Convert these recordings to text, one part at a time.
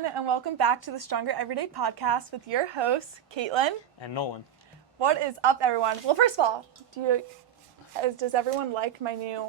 everyone, and welcome back to the Stronger Everyday podcast with your hosts, Caitlin and Nolan. What is up, everyone? Well, first of all, does everyone like my new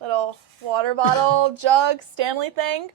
little water bottle jug Stanley thing?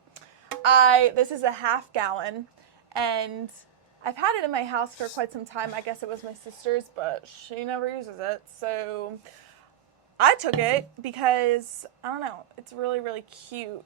This is a half gallon, and I've had it in my house for quite some time. I guess it was my sister's, but she never uses it, so I took it because, I don't know, it's really, really cute,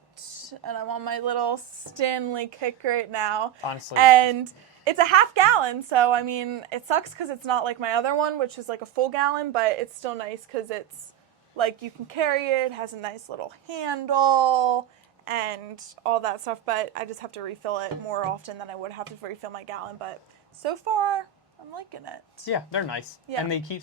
and I'm on my little Stanley kick right now. Honestly. And it's a half gallon, so, I mean, it sucks because it's not like my other one, which is like a full gallon, but it's still nice because it's, like, you can carry it has a nice little handle, and all that stuff, but I just have to refill it more often than I would have to refill my gallon, but so far, I'm liking it. Yeah, they're nice. Yeah. And they keep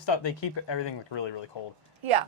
everything like really, really cold. Yeah.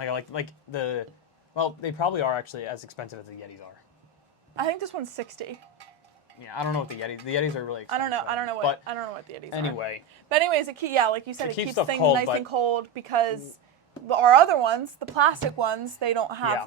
They probably are actually as expensive as the Yetis are. I think this one's $60. Yeah, I don't know what the Yetis are really expensive. I don't know what the Yetis are. Anyway. But anyways, like you said, it keeps things cold, nice and cold because our other ones, the plastic ones, they don't have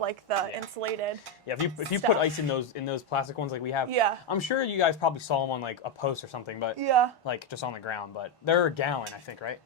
insulated. Yeah, if you put ice in those plastic ones like we have. Yeah. I'm sure you guys probably saw them on like a post or something, but like just on the ground, but they're a gallon, I think, right?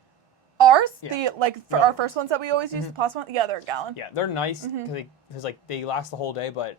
Ours, yeah. Our first ones that we always use, the plastic ones, they're a gallon. Yeah, they're nice because they last the whole day, but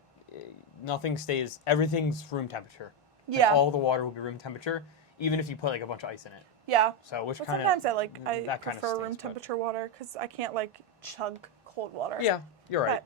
everything's room temperature. Yeah. Like, all the water will be room temperature, even if you put like a bunch of ice in it. Yeah. So sometimes I prefer room temperature water because I can't chug cold water. Yeah, you're right.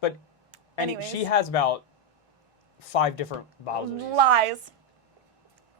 But anyways, she has about 5 different bottles of these.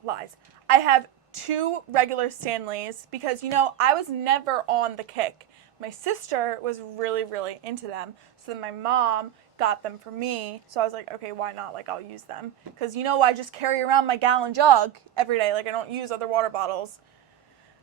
Lies. I have 2 regular Stanleys because, I was never on the kick. My sister was really, really into them. So then my mom got them for me. So I was like, okay, why not? I'll use them. Because, I just carry around my gallon jug every day. I don't use other water bottles.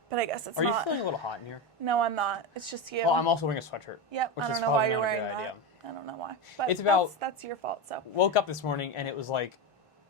But I guess it's not. Are you feeling a little hot in here? No, I'm not. It's just you. Well, I'm also wearing a sweatshirt. Yep, I don't know why you're wearing that. I don't know why. But it's about, that's your fault, so. Woke up this morning and it was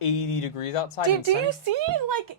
80 degrees outside. Do you see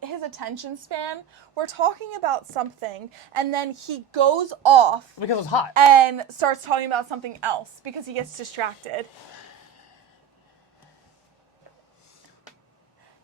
his attention span? We're talking about something and then he goes off because it was hot and starts talking about something else because he gets distracted.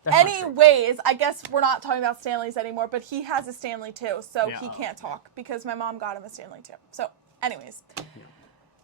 Anyways, I guess we're not talking about Stanleys anymore, but he has a Stanley too, so he can't talk because my mom got him a Stanley too. So, anyways,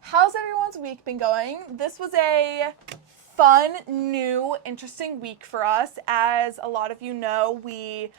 how's everyone's week been going? This was a fun, new, interesting week for us. As a lot of you know, we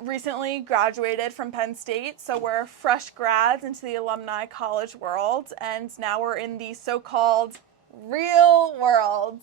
recently graduated from Penn State, so we're fresh grads into the alumni college world, and now we're in the so-called real world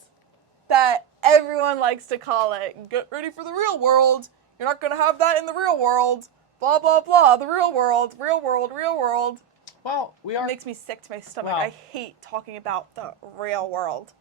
that everyone likes to call it. Get ready for the real world. You're not going to have that in the real world. Blah, blah, blah. The real world. Real world. Real world. Well, we are... It makes me sick to my stomach. I hate talking about the real world.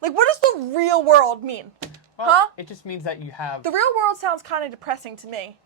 What does the real world mean? Well, it just means that you have... The real world sounds kind of depressing to me.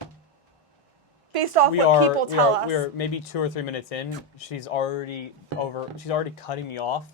Based off what people tell us. We're maybe 2 or 3 minutes in. She's already cutting me off,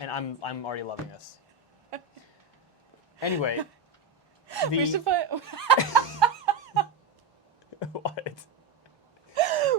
and I'm already loving this. Anyway, we should put... What?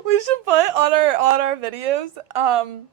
We should put on our videos, on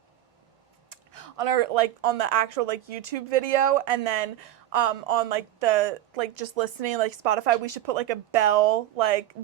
our on the actual YouTube video, and then on the just listening Spotify, we should put a bell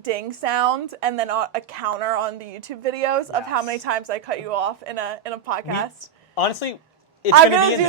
ding sound, and then a counter on the YouTube videos of how many times I cut you off in a podcast. Honestly. I'm gonna do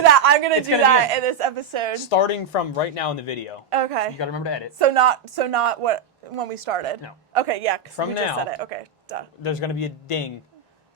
that in this episode. Starting from right now in the video. Okay. You gotta remember to edit. So not when we started. No. Okay, yeah, because we just said it. Okay, duh. There's gonna be a ding,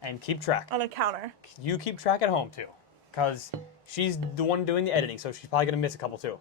and keep track. On a counter. You keep track at home too, because she's the one doing the editing, so she's probably gonna miss a couple too.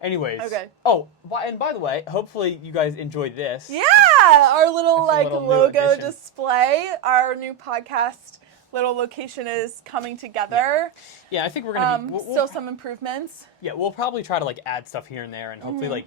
Anyways. Okay. Oh, and by the way, hopefully you guys enjoyed this. Yeah, our little logo display, our new podcast. Little location is coming together. Yeah, I think we're gonna be still some improvements. Yeah, we'll probably try to add stuff here and there, and hopefully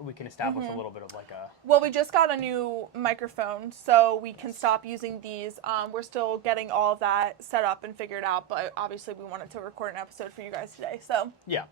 we can establish a little bit of a. Well, we just got a new microphone, so we can stop using these. We're still getting all of that set up and figured out, but obviously we wanted to record an episode for you guys today. So yeah.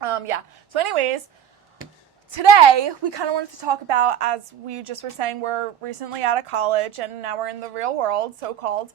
So anyways. Today, we kind of wanted to talk about, as we just were saying, we're recently out of college, and now we're in the real world, so-called.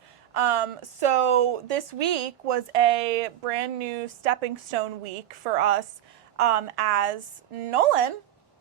So this week was a brand new stepping stone week for us as Nolan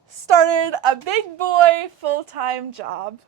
started a big boy full-time job,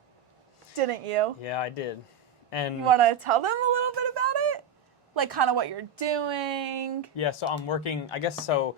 didn't you? Yeah, I did. And you want to tell them a little bit about it? Like kind of what you're doing? Yeah, so I'm working, I guess, so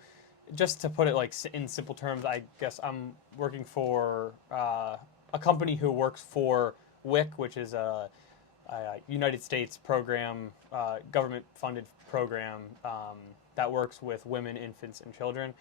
just to put it like in simple terms, I guess I'm working for a company who works for WIC, which is a United States program, government-funded program that works with women, infants, and children.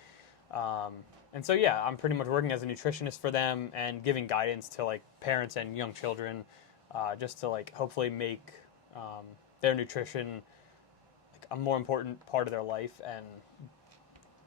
And so, yeah, I'm pretty much working as a nutritionist for them and giving guidance to like parents and young children, just to like hopefully make their nutrition like a more important part of their life, and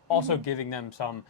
also giving them some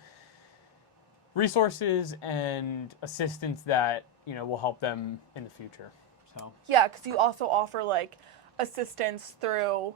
resources and assistance that will help them in the future. So yeah, because you also offer like assistance through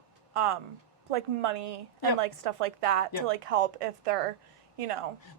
like money and like stuff like that to like help if they're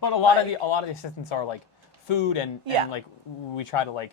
But a lot of the assistance are like food and like we try to like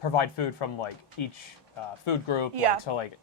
provide food from like each food group. Like, so like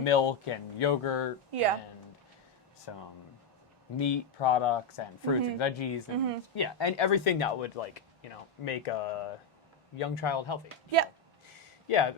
milk and yogurt and some meat products and fruits and veggies and and everything that would like make a young child healthy. Yeah,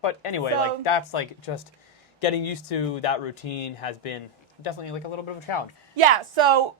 but anyway, like that's like just getting used to that routine has been definitely like a little bit of a challenge. Yeah, so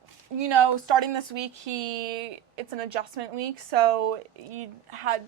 starting this week, it's an adjustment week, so you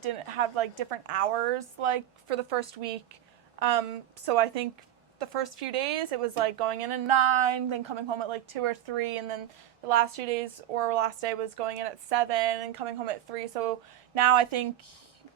didn't have like different hours like for the first week. So I think the first few days it was like going in at 9, then coming home at like 2 or 3, and then the last few days or last day was going in at 7 and coming home at 3. So now I think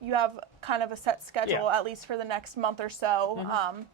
you have kind of a set schedule at least for the next month or so.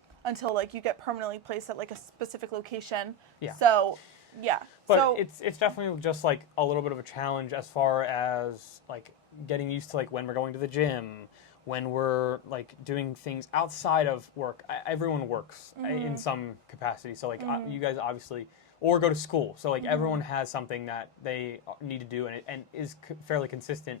Until like you get permanently placed at like a specific location. Yeah. So, yeah. But it's definitely just like a little bit of a challenge as far as like getting used to like when we're going to the gym, when we're like doing things outside of work. Everyone works in some capacity. So like you guys obviously, or go to school. So like everyone has something that they need to do and is fairly consistent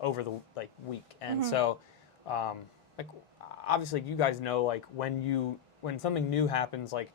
over the like week. And so like obviously you guys know like when something new happens, like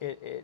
it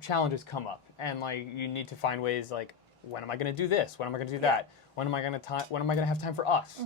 challenges come up, and like you need to find ways like when am I going to do this? When am I going to do that? When am I going to have time for us?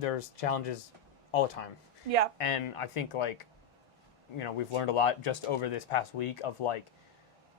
There's challenges all the time. Yeah. And I think like we've learned a lot just over this past week of like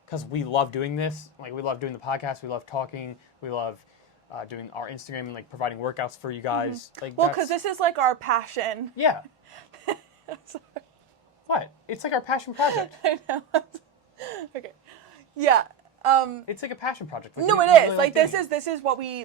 because we love doing this. Like we love doing the podcast. We love talking. We love doing our Instagram and like providing workouts for you guys. Like well, because this is like our passion. Yeah. What? It's like our passion project. I know. Okay. Yeah. It's like a passion project. Like, no, it is. Really like this is what we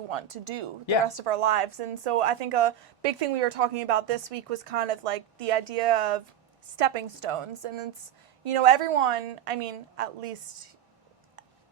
want to do the rest of our lives. And so I think a big thing we were talking about this week was kind of like the idea of stepping stones. And it's everyone, I mean, at least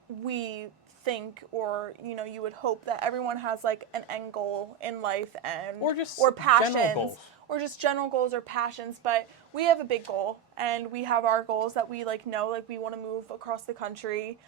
we think, or you would hope that everyone has like an end goal in life or passions general goals. Or just general goals or passions. But we have a big goal, and we have our goals that we like know, like we want to move across the country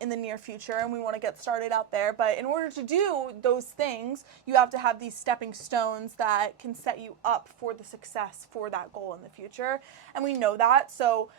in the near future, and we want to get started out there. But in order to do those things, you have to have these stepping stones that can set you up for the success for that goal in the future, and we know that. So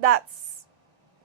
that's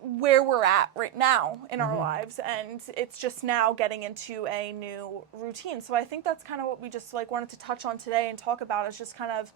where we're at right now in our lives, and it's just now getting into a new routine. So I think that's kind of what we just like wanted to touch on today and talk about, is just kind of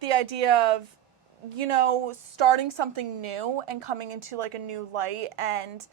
the idea of starting something new and coming into like a new light and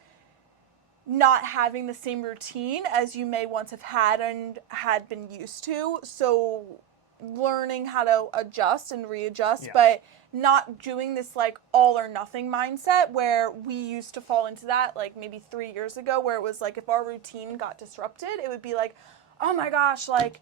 not having the same routine as you may once have had and had been used to. So learning how to adjust and readjust, but not doing this like all or nothing mindset where we used to fall into that like maybe 3 years ago, where it was like if our routine got disrupted, it would be like, oh my gosh, like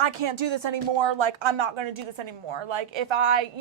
I can't do this anymore, like I'm not going to do this anymore. Like if I,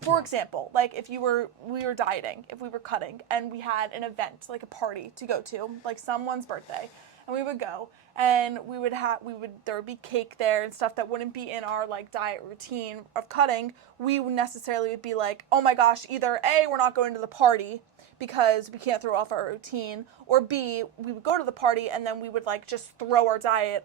for example, like if we were dieting, if we were cutting and we had an event, like a party to go to, like someone's birthday, and we would go and there would be cake there and stuff that wouldn't be in our like diet routine of cutting. We would necessarily be like, oh my gosh, either A, we're not going to the party because we can't throw off our routine, or B, we would go to the party and then we would like just throw our diet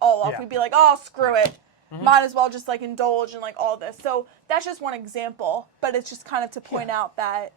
all off. We'd be like, oh, screw it. Might as well just like indulge in like all this. So that's just one example, but it's just kind of to point out that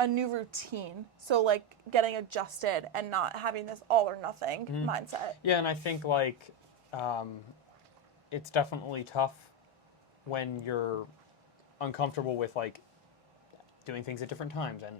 a new routine. So like getting adjusted and not having this all or nothing mindset. Yeah, and I think like it's definitely tough when you're uncomfortable with like doing things at different times and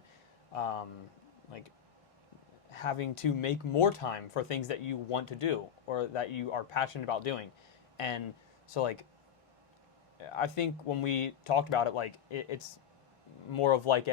like having to make more time for things that you want to do or that you are passionate about doing. And so like I think when we talked about it, like it's more of like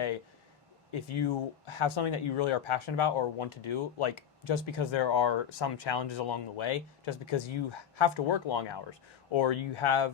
if you have something that you really are passionate about or want to do, like just because there are some challenges along the way, just because you have to work long hours or you have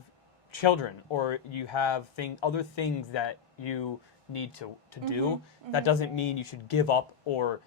children or you have other things that you need to do, that doesn't mean you should give up or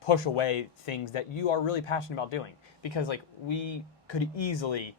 push away things that you are really passionate about doing. Because like we could easily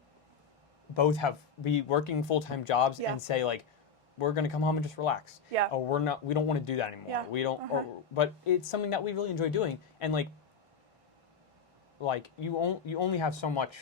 both be working full-time jobs and say like we're going to come home and just relax. Yeah. Or we don't want to do that anymore. Yeah. We don't but it's something that we really enjoy doing, and like you only have so much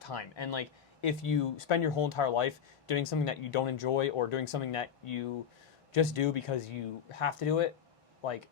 time, and like if you spend your whole entire life doing something that you don't enjoy or doing something that you just do because you have to do it, like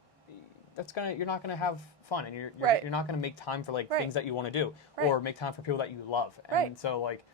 you're not gonna have fun, and you're not gonna make time for like things that you want to do or make time for people that you love. And so like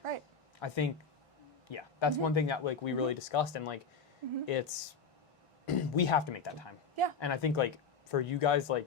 I think that's one thing that like we really discussed, and like it's we have to make that time. Yeah. And I think like for you guys, like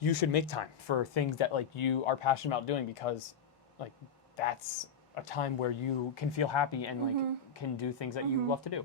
you should make time for things that like you are passionate about doing, because like that's a time where you can feel happy and like can do things that you love to do.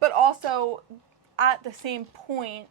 But also at the same point,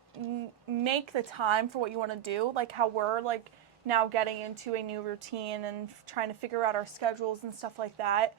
make the time for what you want to do, like how we're like now getting into a new routine and trying to figure out our schedules and stuff like that.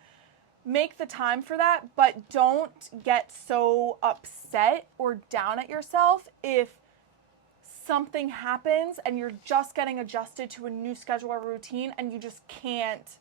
Make the time for that, but don't get so upset or down at yourself if something happens and you're just getting adjusted to a new schedule or routine and you just can't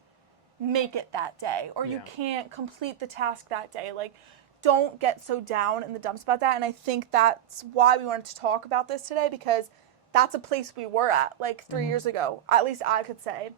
make it that day, or you can't complete the task that day. Like, don't get so down in the dumps about that. And I think that's why we wanted to talk about this today, because that's a place we were at like 3 years ago. At least I could say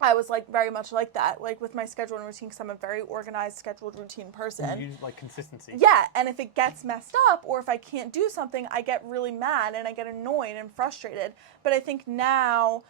I was like very much like that, like with my schedule and routine, because I'm a very organized, scheduled, routine person. You like consistency. Yeah, and if it gets messed up or if I can't do something, I get really mad and I get annoyed and frustrated. But I think now,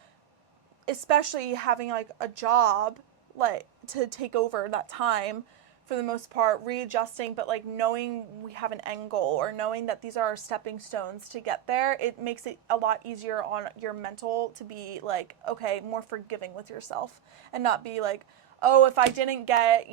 especially having like a job, like to take over that time for the most part, readjusting, but like knowing we have an end goal or knowing that these are our stepping stones to get there, it makes it a lot easier on your mental to be like, okay, more forgiving with yourself and not be like, oh, if I didn't get,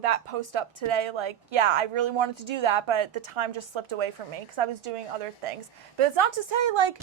that post up today, like, yeah, I really wanted to do that, but the time just slipped away from me because I was doing other things. But it's not to say like,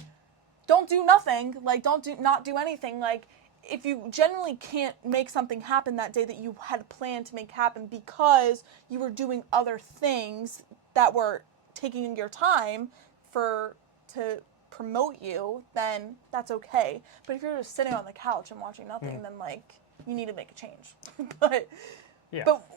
don't do nothing, like not do anything. Like, if you generally can't make something happen that day that you had planned to make happen because you were doing other things that were taking your time to promote you, then that's okay. But if you're just sitting on the couch and watching nothing, then like you need to make a change. But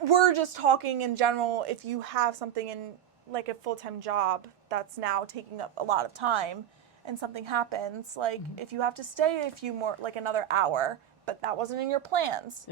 we're just talking in general. If you have something in like a full-time job that's now taking up a lot of time, and something happens, like if you have to stay like another hour, but that wasn't in your plans,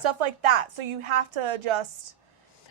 stuff like that. So you have to just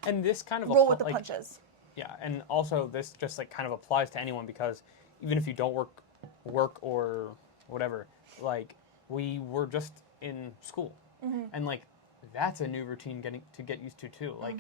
and this kind of roll with the punches. Yeah, and also this just like kind of applies to anyone, because even if you don't work or whatever, like we were just in school, and like that's a new routine to get used to too. Like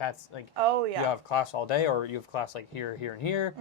that's like you have class all day, or you have class like here, and here.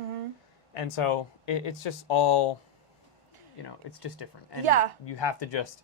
And so it's just all, it's just different. And you have to just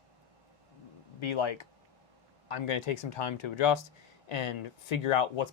be like, I'm going to take some time to adjust and figure out what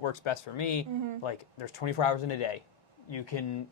works best for me. Like, there's 24 hours in a day. You can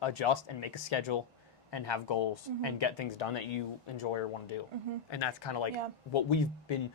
adjust and make a schedule and have goals and get things done that you enjoy or want to do. And that's kind of like what we've been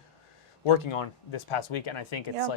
working on this past week. And I think it's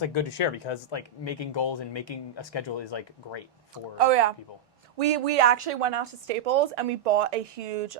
like good to share, because like making goals and making a schedule is like great for people. We actually went out to Staples and we bought a huge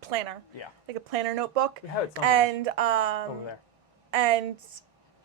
planner. Yeah. Like a planner notebook. We have it somewhere. And over there. And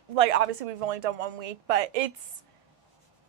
like obviously we've only done 1 week, but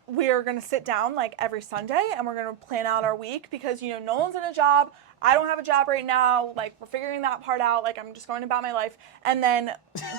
we're going to sit down like every Sunday and we're going to plan out our week, because no one's in a job. I don't have a job right now. Like, we're figuring that part out. Like, I'm just going about my life. And then,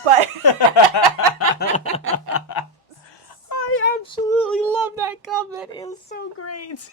but I I absolutely love that comment. It was so great.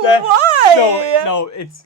Why?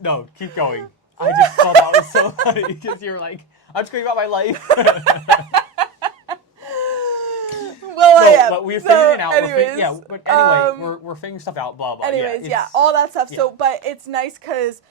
No, keep going. I just thought that was so funny because you're like, I'm just going about my life. Well, I am. But we're figuring it out. Anyways, we're figuring stuff out, blah, blah. Anyways, all that stuff. Yeah. So, but it's nice because,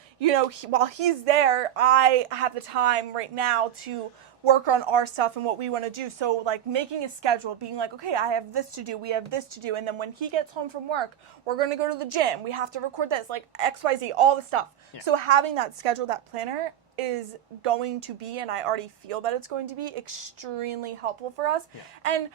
while he's there, I have the time right now to work on our stuff and what we want to do. So, like, making a schedule, being like, okay, I have this to do, we have this to do. And then when he gets home from work, we're going to go to the gym. We have to record this, like, XYZ, all the stuff. Yeah. So having that schedule, that planner, is going to be, and I already feel that it's going to be, extremely helpful for us. Yeah. And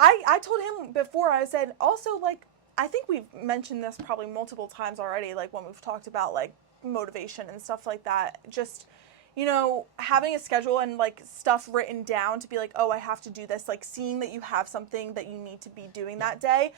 I told him before, I said, also, like, I think we've mentioned this probably multiple times already, like, when we've talked about, like, motivation and stuff like that. Just, having a schedule and, like, stuff written down to be like, oh, I have to do this. Like, seeing that you have something that you need to be doing that day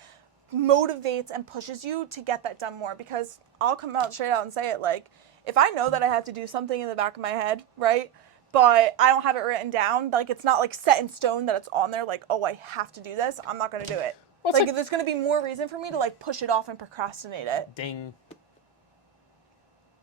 motivates and pushes you to get that done more. Because I'll come out straight out and say it, like, if I know that I have to do something in the back of my head, right, but I don't have it written down, like, it's not, like, set in stone that it's on there, like, oh, I have to do this, I'm not going to do it. Well, like, there's going to be more reason for me to, like, push it off and procrastinate it. Ding.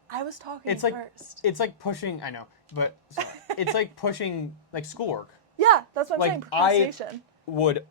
I was talking first. It's like pushing, I know, but sorry. It's like pushing, like, schoolwork. Yeah, that's what I'm saying, procrastination. I would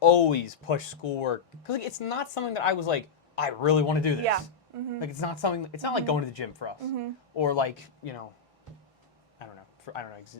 always push schoolwork, because, like, it's not something that I was like, I really want to do this. Yeah. Mm-hmm. Like, it's not something, it's not like going to the gym for us. Mm-hmm. Or, like, I don't know,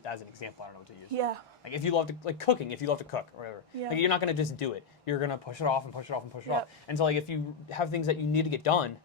as an example, I don't know what to use. Yeah. Like, if you love to, like, cooking, if you love to cook or whatever, like, you're not going to just do it. You're going to push it off and push it off and push it off. And so, like, if you have things that you need to get done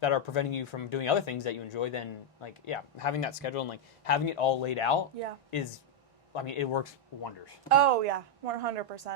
that are preventing you from doing other things that you enjoy, then, like, having that schedule and, like, having it all laid out is, I mean, it works wonders. Oh, yeah, 100%.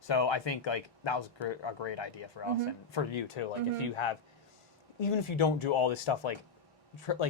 So I think, like, that was a great idea for us and for you, too. Like, if you have, even if you don't do all this stuff, like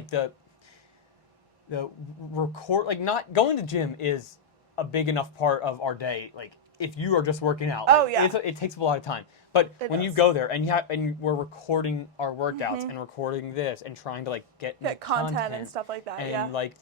the record, like, not going to gym is a big enough part of our day. Like, if you are just working out, like, it takes up a lot of time. But when you go there and we're recording our workouts and recording this and trying to, like, get content and stuff like that, and like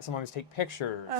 sometimes take pictures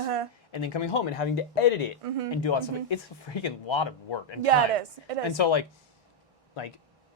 and then coming home and having to edit it and do all that stuff. It's a freaking lot of work and time. It is. And so like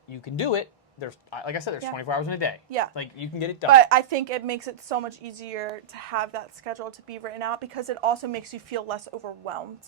you can do it. There's, like I said, there's 24 hours in a day. Yeah. Like, you can get it done. But I think it makes it so much easier to have that schedule to be written out, because it also makes you feel less overwhelmed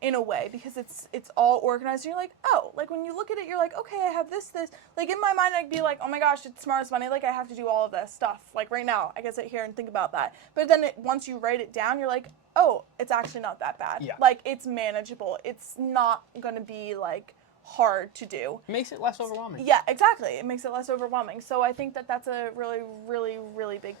in a way, because it's all organized and you're like, oh, like, when you look at it, you're like, okay, I have this. Like, in my mind, I'd be like, oh my gosh, it's smart as money. Like, I have to do all of this stuff. Like, right now, I can sit here and think about that. But then once you write it down, you're like, oh, it's actually not that bad. Yeah. Like, it's manageable. It's not going to be, like, hard to do. It makes it less overwhelming. Yeah, exactly. It makes it less overwhelming. So I think that that's a really, really, really big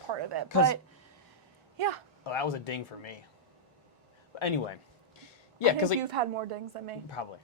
part of it. But, yeah. Oh, that was a ding for me. But anyway. Yeah, because, like, you've had more dings than me. Probably.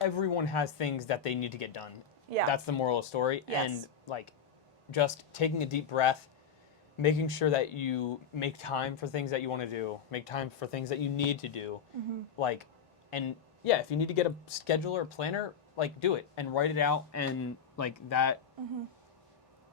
Everyone has things that they need to get done. Yeah. That's the moral of the story. Yes. And, like, just taking a deep breath, making sure that you make time for things that you want to do, make time for things that you need to do. Like, and yeah, if you need to get a schedule or a planner, like, do it and write it out, and, like, that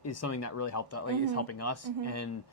is something that really helped. Like, is helping us, and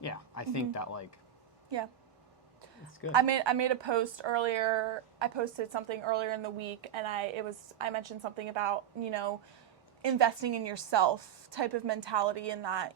yeah, I think that, like, it's good. I made a post earlier. I posted something earlier in the week, and I mentioned something about, investing in yourself type of mentality, in that,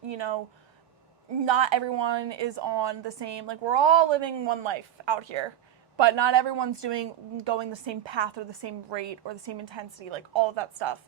not everyone is on the same, like, we're all living one life out here. But not everyone's going the same path or the same rate or the same intensity, like, all of that stuff.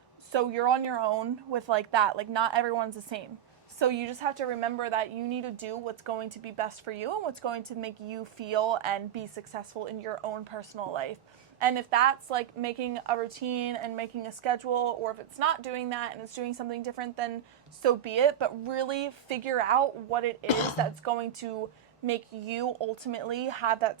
So you're on your own with, like, that. Like, not everyone's the same. So you just have to remember that you need to do what's going to be best for you and what's going to make you feel and be successful in your own personal life. And if that's, like, making a routine and making a schedule, or if it's not doing that and it's doing something different, then so be it. But really figure out what it is that's going to make you ultimately have that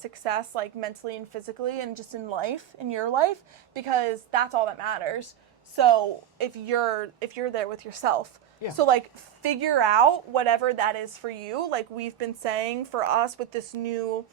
success, like, mentally and physically and just in your life, because that's all that matters. So if you're there with yourself, so, like, figure out whatever that is for you. Like we've been saying, for us with this new,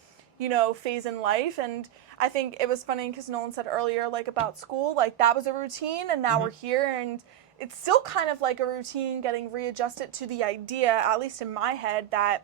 phase in life. And I think it was funny because Nolan said earlier, like, about school, like, that was a routine, and now we're here, and it's still kind of like a routine getting readjusted to the idea, at least in my head, that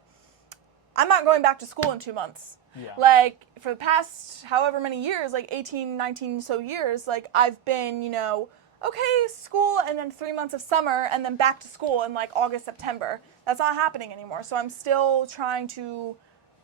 I'm not going back to school in 2 months. Yeah. Like, for the past however many years, like 18, 19 so years, like, I've been, okay, school, and then 3 months of summer, and then back to school in, like, August, September. That's not happening anymore. So I'm still trying to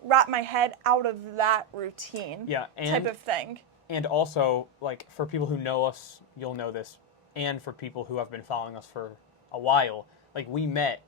wrap my head out of that routine type of thing. And also, like, for people who know us, you'll know this, and for people who have been following us for a while, like, we met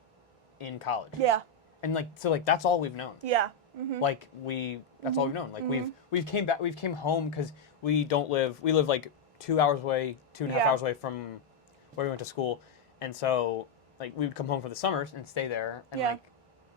in college. Yeah. And, like, so, like, that's all we've known. Yeah. Mm-hmm. Like, that's all we've known. Like, we've came home because we live, like, 2 hours away, 2.5 hours away from where we went to school. And so, like, we would come home for the summers and stay there. And, like,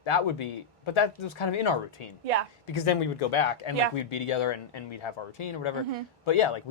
that would be, but that was kind of in our routine. Yeah. Because then we would go back and, like, we'd be together and we'd have our routine or whatever. Mm-hmm. But, yeah, like,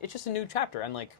it's just a new chapter. And, like,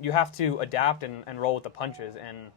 you have to adapt and roll with the punches and,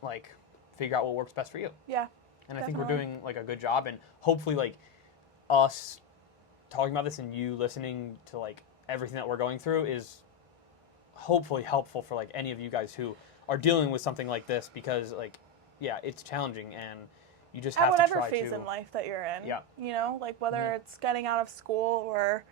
like, figure out what works best for you. Yeah. And I think we're doing, like, a good job. And hopefully, like, us talking about this and you listening to, like, everything that we're going through is hopefully helpful for, like, any of you guys who are dealing with something like this because, like, yeah, it's challenging and you just have to try to... At whatever phase in life that you're in. Yeah. Like, whether it's getting out of school or...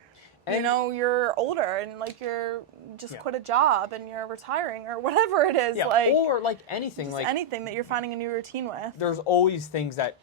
you're older and, like, you're just quit a job and you're retiring or whatever it is. Yeah, like, or, like, anything. Just like anything that you're finding a new routine with. There's always things that,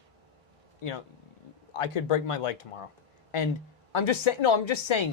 I could break my leg tomorrow. And I'm just saying,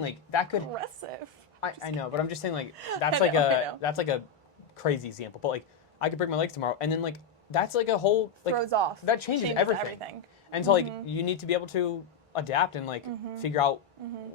like, that could... Aggressive. I know, but I'm just saying, like, that's that's like a crazy example. But, like, I could break my legs tomorrow and then, like, that's, like, a whole... Like, throws off. That changes everything. And so, like, you need to be able to adapt and, like, figure out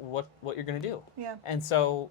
what you're going to do. Yeah. And so,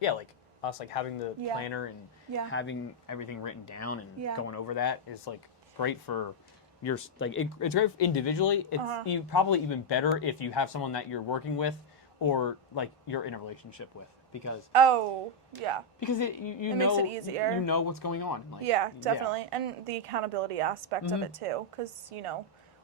like, us, like, having the planner and having everything written down and going over that is, like, great for your, like, it's great individually. It's probably even better if you have someone that you're working with or, like, you're in a relationship with because... Oh, yeah. Because it makes it easier. You know what's going on. Like, yeah, definitely. Yeah. And the accountability aspect of it, too, because,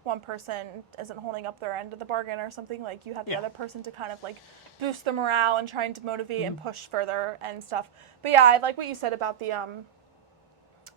one person isn't holding up their end of the bargain or something, like you have the other person to kind of like boost the morale and trying to motivate and push further and stuff. But yeah, I like what you said about the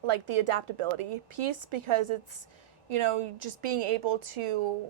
like the adaptability piece because it's, just being able to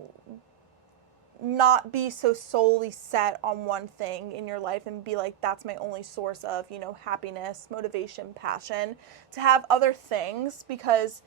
not be so solely set on one thing in your life and be like, that's my only source of, happiness, motivation, passion, to have other things because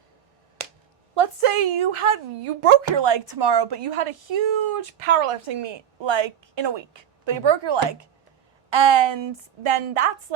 let's say you broke your leg tomorrow, but you had a huge powerlifting meet, like, in a week. But you broke your leg. And then that's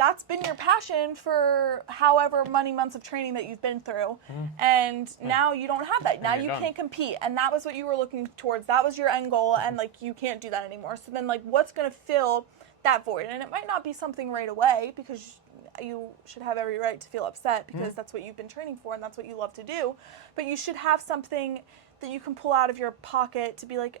been your passion for however many months of training that you've been through. And now you don't have that. Now you can't compete. And that was what you were looking towards. That was your end goal. And, like, you can't do that anymore. So then, like, what's going to fill that void? And it might not be something right away because you should have every right to feel upset because that's what you've been training for and that's what you love to do. But you should have something that you can pull out of your pocket to be like,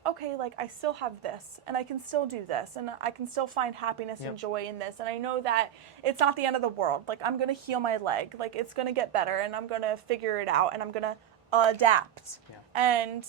okay, like, I still have this and I can still do this and I can still find happiness and joy in this. And I know that it's not the end of the world. Like, I'm going to heal my leg. Like, it's going to get better and I'm going to figure it out and I'm going to adapt and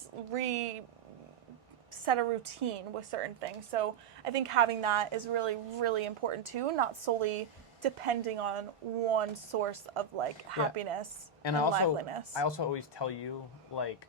set a routine with certain things. So I think having that is really, really important too, not solely depending on one source of, like, happiness and liveliness. I also always tell you, like,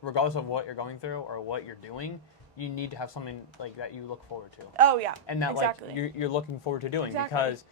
regardless of what you're going through or what you're doing, you need to have something, like, that you look forward to. Oh, yeah. And that, like, you're looking forward to doing because,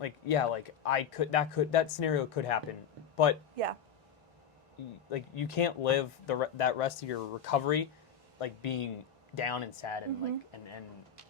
like, like, that scenario could happen, but like, you can't live that rest of your recovery, like, being down and sad and like and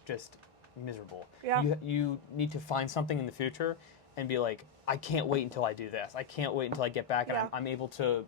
just miserable. Yeah. You need to find something in the future and be like, I can't wait until I do this. I can't wait until I get back and I'm able to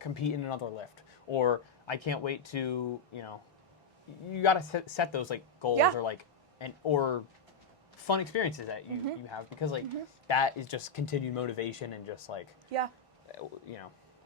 compete in another lift. Or I can't wait to, you got to set those, like, goals or, like, or fun experiences that you have because, like, that is just continued motivation and just, like,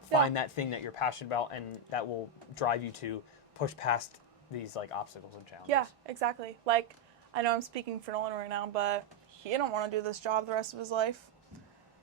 find that thing that you're passionate about and that will drive you to push past these, like, obstacles and challenges. Yeah, exactly. Like, I know I'm speaking for Nolan right now, but he don't want to do this job the rest of his life.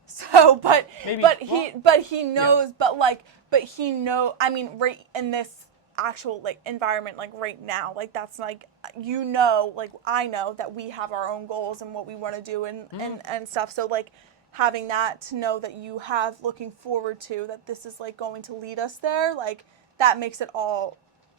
So, but he knows, I mean, right in this actual, like, environment, like, right now, like, that's, like, like, I know that we have our own goals and what we want to do and stuff. So, like, having that to know that you have looking forward to, that this is, like, going to lead us there, like, that makes it all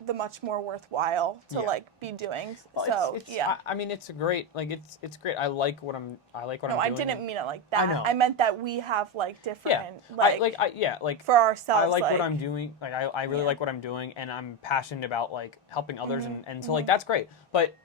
the much more worthwhile to like be doing. Well, so it's, yeah. I mean, it's a great, like, it's great. I like what I'm doing. No, I didn't mean it like that. I know. I meant that we have like different, like for ourselves. I like what I'm doing. Like, I really like what I'm doing, and I'm passionate about like helping others, and so like that's great. But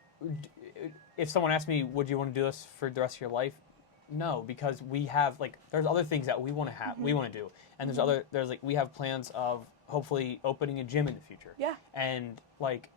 if someone asked me, would you want to do this for the rest of your life? No, because we have like there's other things that we want to have, we want to do, and there's like we have plans of hopefully opening a gym in the future. Yeah. And like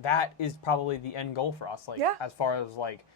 that is probably the end goal for us, like as far as like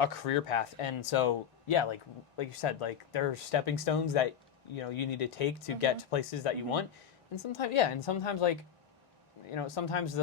a career path. And so like you said, like there's stepping stones that you need to take to get to places that you want. And sometimes like sometimes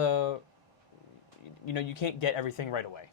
you can't get everything right away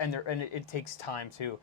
and it takes time to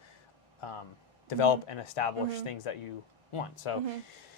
develop and establish things that you want. So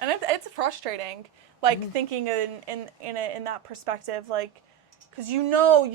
and it's frustrating, like thinking in that perspective, like because you know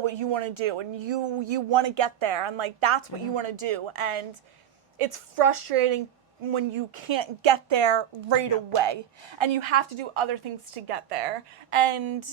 what you want to do, and you want to get there, and like that's what you want to do, and it's frustrating when you can't get there right away, and you have to do other things to get there, and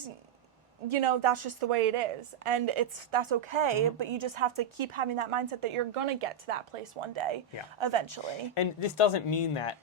that's just the way it is, and that's okay, but you just have to keep having that mindset that you're gonna get to that place one day, eventually. And this doesn't mean that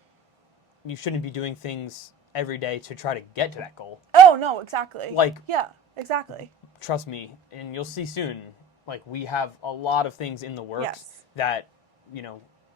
you shouldn't be doing things every day to try to get to that goal. Oh, no, exactly. Like, yeah, exactly. Trust me, and you'll see soon, like, we have a lot of things in the works that,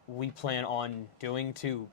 we plan on doing to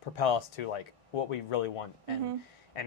propel us to, like, what we really want and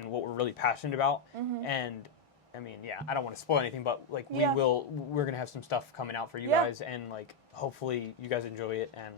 what we're really passionate about. And, I mean, I don't want to spoil anything, but, like, we're going to have some stuff coming out for you guys, and, like, hopefully you guys enjoy it, and,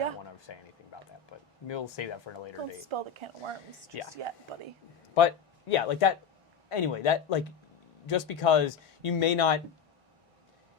I don't want to say anything about that, but we'll save that for a later date. Don't spill the can of worms just yet, buddy. But, like that, anyway, that, like, just because you may not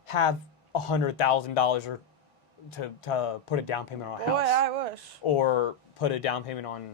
have $100,000 or to put a down payment on a house. Boy, I wish. Or put a down payment on,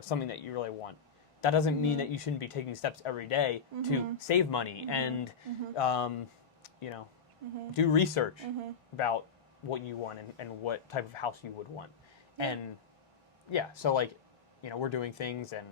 something that you really want. That doesn't mean that you shouldn't be taking steps every day to save money and, do research about what you want and what type of house you would want. And, so, like, we're doing things, and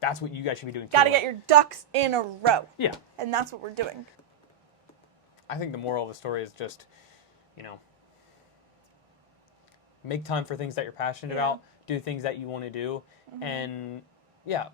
that's what you guys should be doing too. Got to get your ducks in a row. Yeah. And that's what we're doing. I think the moral of the story is just, make time for things that you're passionate about, do things that you want to do, and,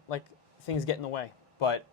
like, things get in the way. But,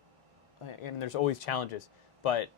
and there's always challenges, but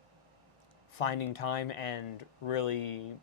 finding time and really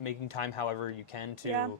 making time however you can to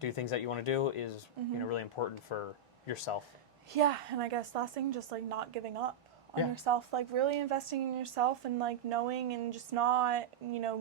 do things that you want to do is, really important for yourself. Yeah, and I guess last thing, just, like, not giving up on yourself, like, really investing in yourself and, like, knowing and just not,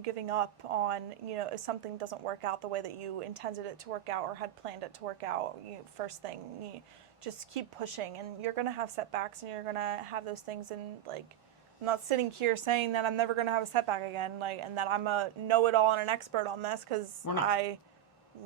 giving up on, if something doesn't work out the way that you intended it to work out or had planned it to work out, first thing, you just keep pushing, and you're going to have setbacks, and you're going to have those things, and, like, I'm not sitting here saying that I'm never going to have a setback again, like, and that I'm a know-it-all and an expert on this, because I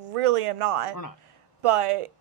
really am not. We're not. But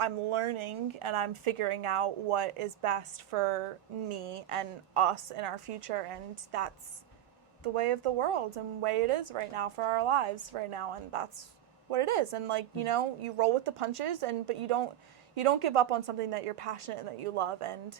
I'm learning, and I'm figuring out what is best for me and us in our future, and that's the way of the world and way it is right now for our lives right now, and that's what it is. And, like, you roll with the punches, but you don't give up on something that you're passionate and that you love, and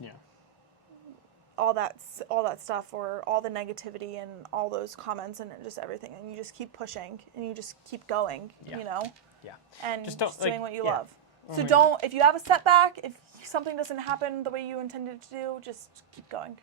all that stuff, or all the negativity and all those comments and just everything, and you just keep pushing and you just keep going, and just doing what you love. So don't, if you have a setback, if something doesn't happen the way you intended to do, just keep going.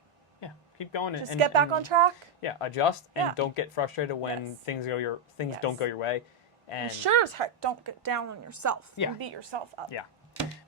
Yeah, keep going. Just get back on track. Yeah, adjust and don't get frustrated when things don't go your way. And sure as heck, don't get down on yourself and beat yourself up. Yeah,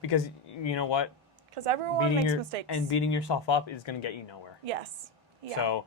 because you know what? Because everyone makes mistakes. And beating yourself up is going to get you nowhere. Yes. Yeah. So,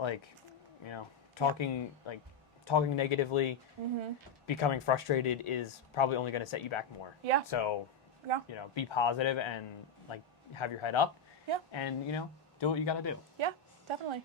like, talking negatively, becoming frustrated is probably only going to set you back more. Yeah. So, be positive and, like, have your head up. Yeah. And, do what you got to do. Yeah, definitely.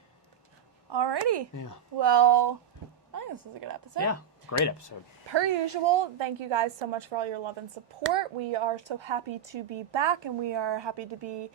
Alrighty. Yeah. Well, I think this was a good episode. Yeah. Great episode. Per usual, thank you guys so much for all your love and support. We are so happy to be back, and we are happy to be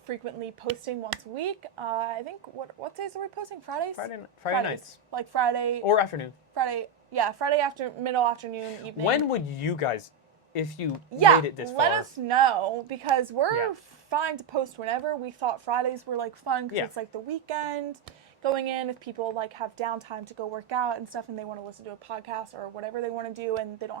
frequently posting once a week. I think, what days are we posting? Fridays? Friday nights. Like Friday. Or afternoon. Friday after, middle afternoon, evening. When would you guys if you Yeah, made it this let far. us know, because we're Yeah. fine to post whenever. We thought Fridays were like fun because Yeah. it's like the weekend going in. If people like have downtime to go work out and stuff, and they want to listen to a podcast or whatever they want to do, and they don't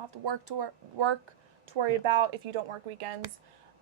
have to work to worry about if you don't work weekends,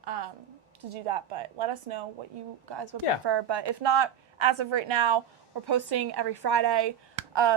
to do that. But let us know what you guys would prefer. But if not, as of right now, we're posting every Friday.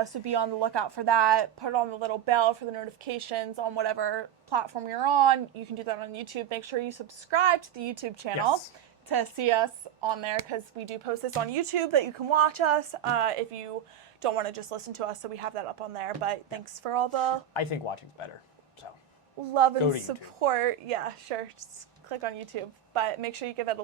So be on the lookout for that. Put on the little bell for the notifications on whatever platform you're on. You can do that on YouTube. Make sure you subscribe to the YouTube channel to see us on there, because we do post this on YouTube that you can watch us if you don't want to just listen to us. So we have that up on there. But thanks for all the I think watching's better. So love and Go to support. Yeah, sure. Just click on YouTube. But make sure you give it a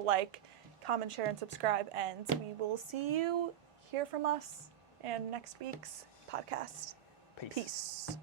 like, comment, share, and subscribe. And we will see you, hear from us in next week's podcast. Peace. Peace.